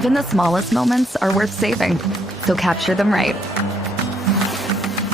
Even the smallest moments are worth saving, so capture them right.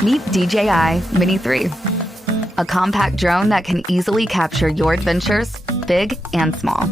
Meet DJI Mini 3, a compact drone that can easily capture your adventures, big and small.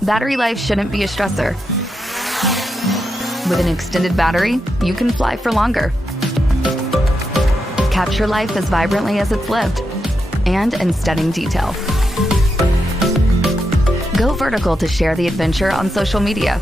Battery life shouldn't be a stressor. With an extended battery, you can fly for longer. Capture life as vibrantly as it's lived, and in stunning detail. Go vertical to share the adventure on social media.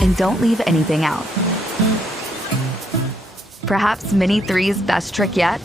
And don't leave anything out. Perhaps Mini 3's best trick yet?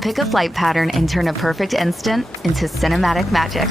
Pick a flight pattern and turn a perfect instant into cinematic magic.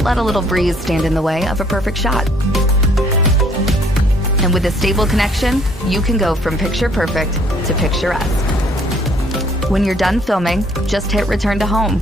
Don't let a little breeze stand in the way of a perfect shot. And with a stable connection, you can go from picture perfect to picturesque. When you're done filming, just hit return to home.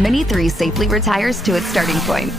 Mini 3 safely retires to its starting point.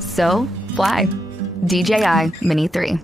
So, fly. DJI Mini 3.